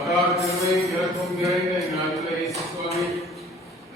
மகார் திருவை இறக்கும் நிறைந்த நாட்டில் இயேசு சுவாமி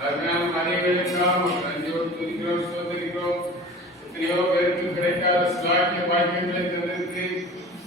அருமையான மனைவிகளுக்காக நன்றியோடு துதிக்கிறோம் சோதரிக்கிறோம். எத்தனையோ பேருக்கு கிடைக்காத சிலாக்கிய பாக்கியங்களை தந்திருக்கு,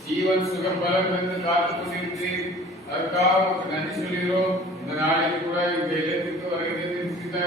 ஜீவன் சுகம் பலம் என்று காத்துக் கொண்டிருக்கிறேன். அதற்காக உங்களுக்கு நன்றி சொல்கிறோம். இந்த நாளில் கூட இந்த இல்லத்திற்கு வருகை தந்திருக்கிற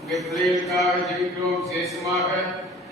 உங்கள் பிள்ளைகளுக்காக ஜெபிக்கிறோம். விசேஷமாக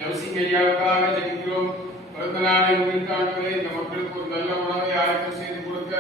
ஜவசிங்கையாவுக்காக ஜெபிக்கிறோம். பிறந்த நாளை முன்னிட்டாண்டவரை இந்த மக்களுக்கு ஒரு நல்ல உணவை ஆயத்தம் செய்து கொடுக்க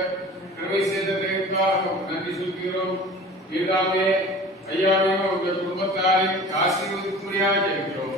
கிருபை செய்ததற்காக நன்றி சொல்கிறோம். வீடாமே ஐயாவே உங்கள் குடும்பத்தாரை ஆசீர்வதிக்கும்படியாக ஜெபிக்கிறோம்.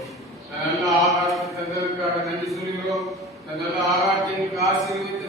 நல்ல ஆகாரத்தை தந்ததற்காக நன்றி சொல்கிறோம். நல்ல ஆகாரத்தை ஆசீர்வதித்து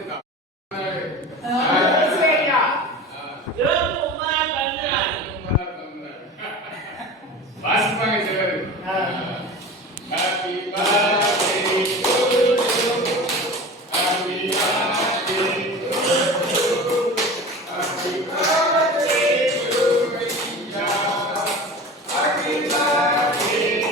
வாசிப்பாங்க சிலர்.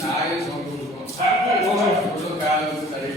நாயே சொல்லுவோம் காலம் தடை